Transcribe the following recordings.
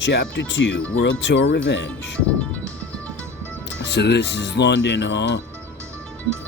Chapter 2, World Tour Revenge. So this is London, huh?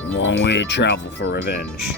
Long way to travel for revenge.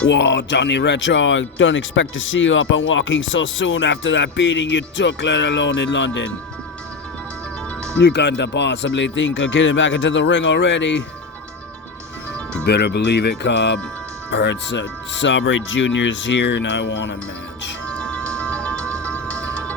Whoa, Johnny Retro, I don't expect to see you up and walking so soon after that beating you took, let alone in London. You can't possibly think of getting back into the ring already. You better believe it, Cobb. I heard Sabre Jr.'s here and I want a match.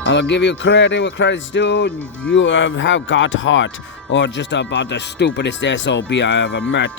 I'll give you credit where credit's due. You have got heart, or just about the stupidest SOB I ever met.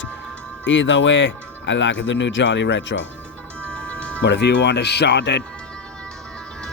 Either way, I like the new Johnny Retro. But if you want a shot at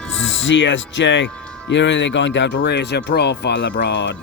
CSJ, you're really going to have to raise your profile abroad.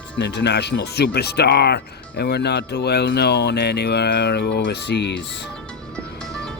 It's an international superstar, and we're not too well known anywhere overseas.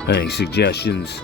Any suggestions?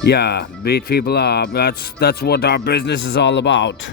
Yeah, beat people up. That's what our business is all about.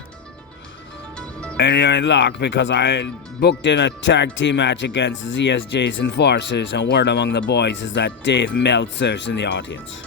And you're in luck because I booked in a tag team match against ZSJ's Enforcers, and word among the boys is that Dave Meltzer's in the audience.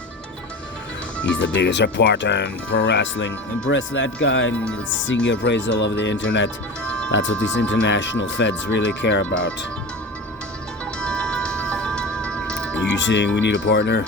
He's the biggest reporter in pro wrestling. Impress that guy and he'll sing your praise all over the internet. That's what these international feds really care about. Are you saying we need a partner?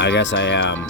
I guess I am.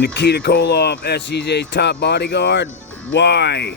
Nikita Koloff, SCJ's top bodyguard? Why?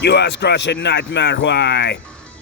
You ass-crushing nightmare, why?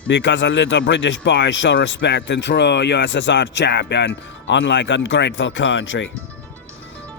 Because a little British boy show respect and true USSR champion, unlike ungrateful country.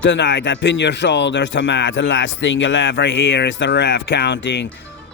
Tonight I pin your shoulders to mat, and last thing you'll ever hear is the ref counting.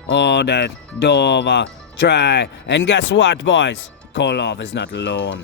Order, Dover, try, and guess what, boys? Koloff is not alone.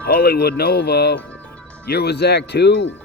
Hollywood Nova, you're with Zach too?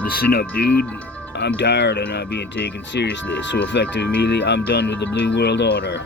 Listen up, dude. I'm tired of not being taken seriously, so effective immediately, I'm done with the Blue World Order.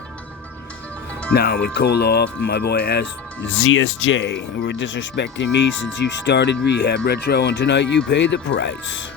Now with Koloff and my boy ZSJ, who were disrespecting me since you started Rehab Retro, and tonight you pay the price.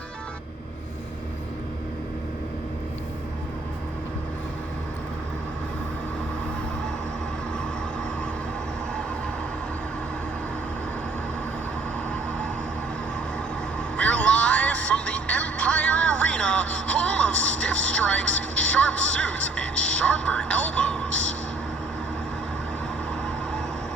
Stiff strikes, sharp suits, and sharper elbows.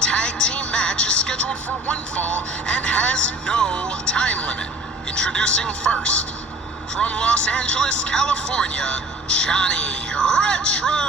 Tag team match is scheduled for one fall and has no time limit. Introducing first, from Los Angeles, California, Johnny Retro.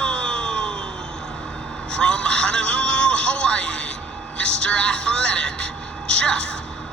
From Honolulu, Hawaii, Mr. Athletic, Jeff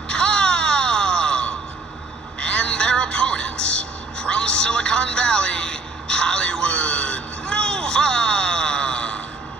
Cobb. And their opponents, from Silicon Valley, Hollywood Nova.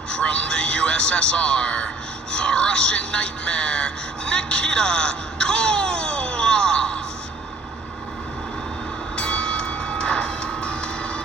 From the USSR, the Russian Nightmare, Nikita Koloff.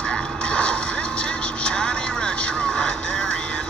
That is vintage Johnny Retro right there, Ian.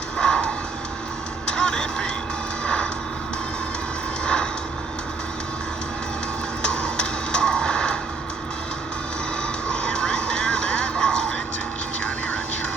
Could it be? Ian, right there, that is vintage Johnny Retro.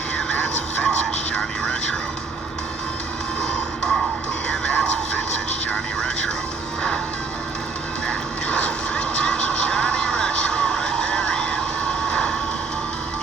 Ian, that's vintage Johnny Retro. Johnny Retro. That is vintage Johnny Retro right there, Ian.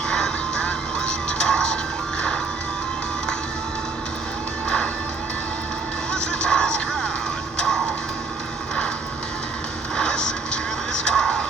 Ian, that was textbook. Listen to this crowd. Listen to this crowd.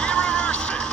He reversed it.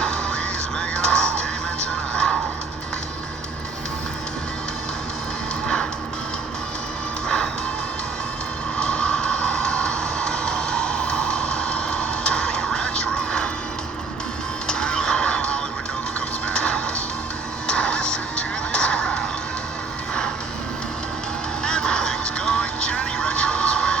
Johnny Retro's way.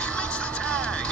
He makes the tag.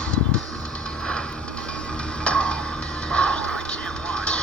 I can't watch.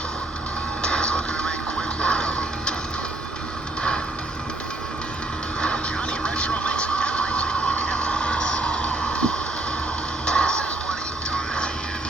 He's looking to make quick work of him. Johnny Retro makes everything look effortless. This is what he does, Ian.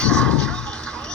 He's in trouble, Cole.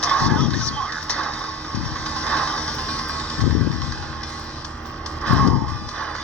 He found his mark.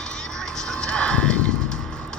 He makes the tag.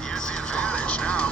He has the advantage now.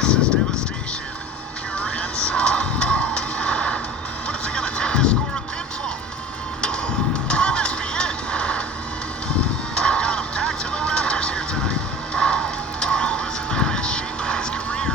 This is devastation, pure and simple. What is it going to take to score a pinfall? Could this be it? We've got him packed to the rafters here tonight. Nova's in the best shape of his career.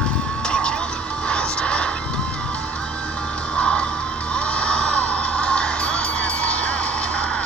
He killed him. He's dead. Look at Jeff Cobb.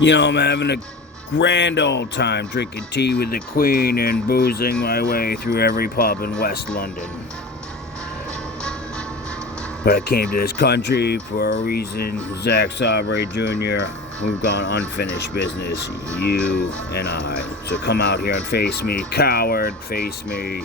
You know, I'm having a grand old time drinking tea with the Queen and boozing my way through every pub in West London. But I came to this country for a reason. Zach Sabre Jr., we've got unfinished business, you and I. So come out here and face me, coward, face me.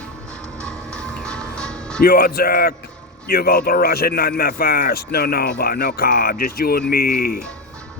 You and Zach, you go to Russian Nightmare first. No Nova, no Cobb, just you and me.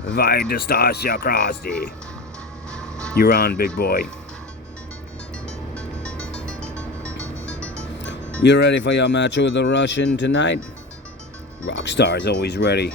Vai Nastasia Krusty. You're on, big boy. You ready for your match with the Russian tonight? Rockstar's always ready.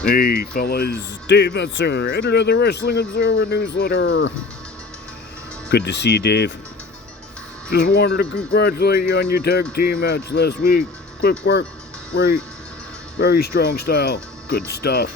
Hey, fellas. Dave Metzer, editor of the Wrestling Observer newsletter. Good to see you, Dave. Just wanted to congratulate you on your tag team match last week. Quick work, great, very strong style. Good stuff.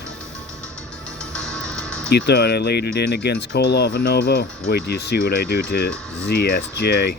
You thought I laid it in against Koloff and Nova? Wait till you see what I do to ZSJ.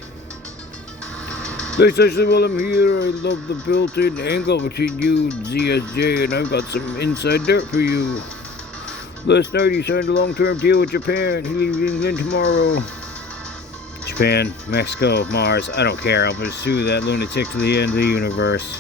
Thanks, actually, while I'm here, I love the built-in angle between you and ZSJ, and I've got some inside dirt for you. Last night, he signed a long-term deal with Japan. He leaves England tomorrow. Japan, Mexico, Mars, I don't care. I'll pursue that lunatic to the end of the universe.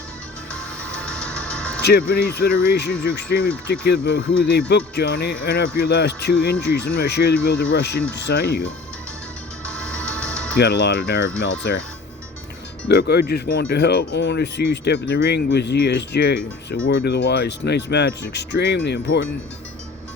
Japanese federations are extremely particular about who they book, Johnny, and after your last two injuries, I'm not sure they'll be able to rush in to sign you. You got a lot of nerve melts there. Look, I just want to help. I want to see you step in the ring with ZSJ. So word to the wise, tonight's match is extremely important.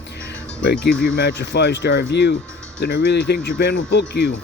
If I give your match a 5-star review, then I really think Japan will book you.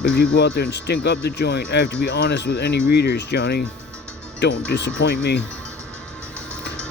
But if you go out there and stink up the joint, I have to be honest with any readers, Johnny. Don't disappoint me.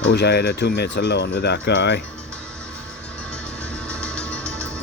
I wish I had 2 minutes alone with that guy.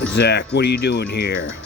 Zach, what are you doing here?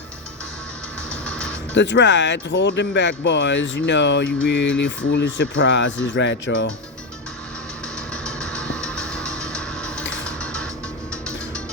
That's right, hold him back, boys. You know, you really foolish surprises, Retro.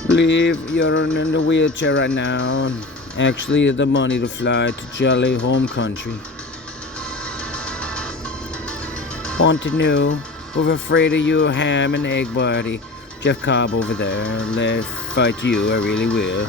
Believe you're in the wheelchair right now, and actually have the money to fly to jolly home country. Want to know? We're afraid of you, ham and egg body. Jeff Cobb over there. Let's fight you, I really will.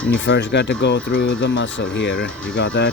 And you first got to go through the muscle here. You got that?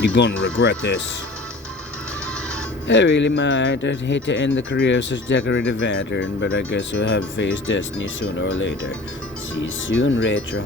You're gonna regret this. I really might. I'd hate to end the career of such decorated veteran, but I guess we'll have to face destiny sooner or later. See you soon, Retro.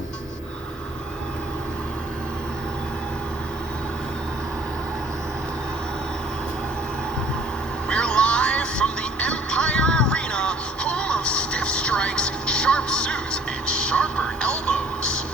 Sharp suits and sharper elbows.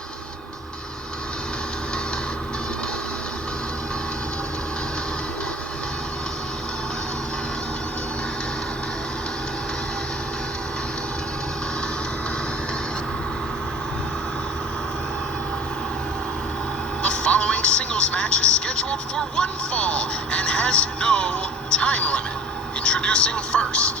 singles match is scheduled for one fall and has no time limit. Introducing first,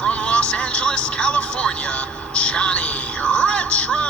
from Los Angeles, California, Johnny Retro!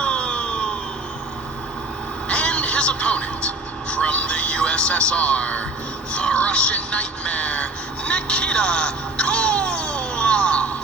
And his opponent, from the USSR, the Russian Nightmare, Nikita Koloff!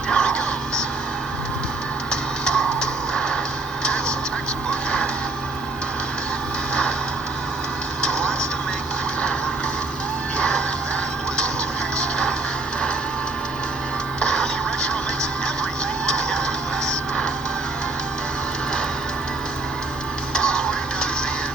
Down he goes. That's textbook. Wants to make quick work of him. Yeah, that was textbook. Johnny Retro makes everything look effortless. This is what he does, Ian.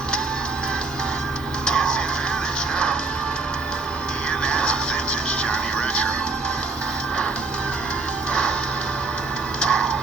He has the advantage now. Ian, that's vintage Johnny Retro.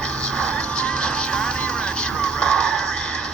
It's vintage Johnny Retro right there, Ian.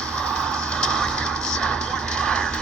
Oh my God, what fire.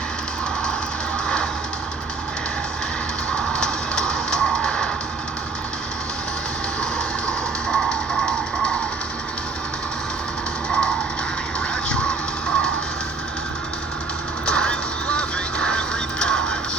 Johnny Retro. I'm loving every bit of this.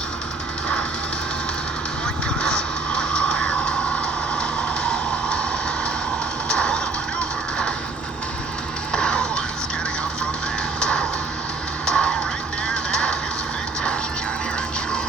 What guts, what fire. What a maneuver. No one's getting up from that. Right there, that is vintage Johnny Retro.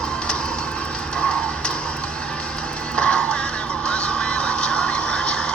No man have a resume like Johnny Retro.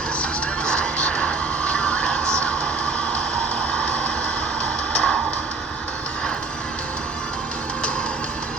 This is devastation, pure and simple.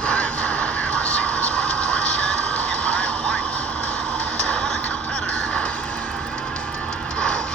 I've never seen this much bloodshed in my life. What a competitor.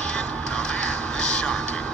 Ian, now that is shocking.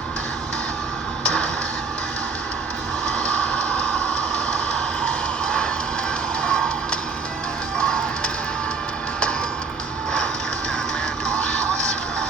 Get that man to a hospital.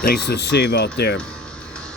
Thanks to the save out there.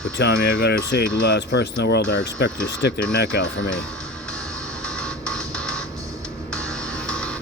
But Tommy, I gotta say, the last person in the world I expect to stick their neck out for me.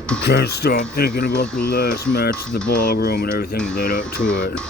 I can't stop thinking about the last match of the ballroom and everything that led up to it.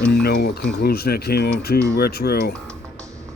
And you know what conclusion I came up to, Retro?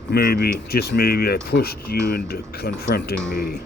Maybe, just maybe, I pushed you into confronting me.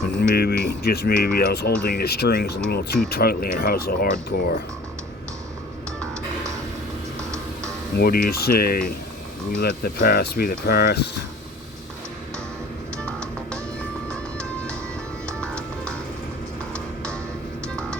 And maybe, just maybe, I was holding the strings a little too tightly in House of Hardcore. What do you say? We let the past be the past?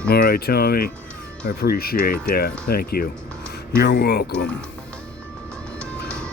Alright, Tommy. I appreciate that. Thank you. You're welcome.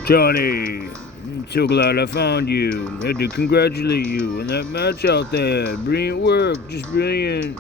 Johnny, I'm so glad I found you. I had to congratulate you on that match out there. Brilliant work. Just brilliant.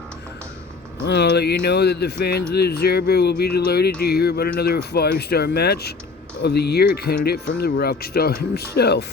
I'll let you know that the fans of the Zerber will be delighted to hear about another 5-star match of the year candidate from the rock star himself.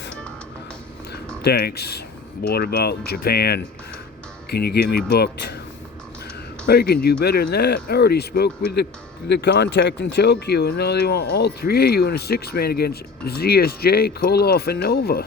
Thanks. What about Japan? Can you get me booked? I can do better than that. I already spoke with the contact in Tokyo, and now they want all 3 of you in a 6-man against ZSJ, Koloff, and Nova.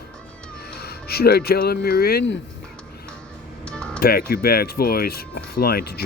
Should I tell them you're in? Pack your bags, boys. Flying to Japan.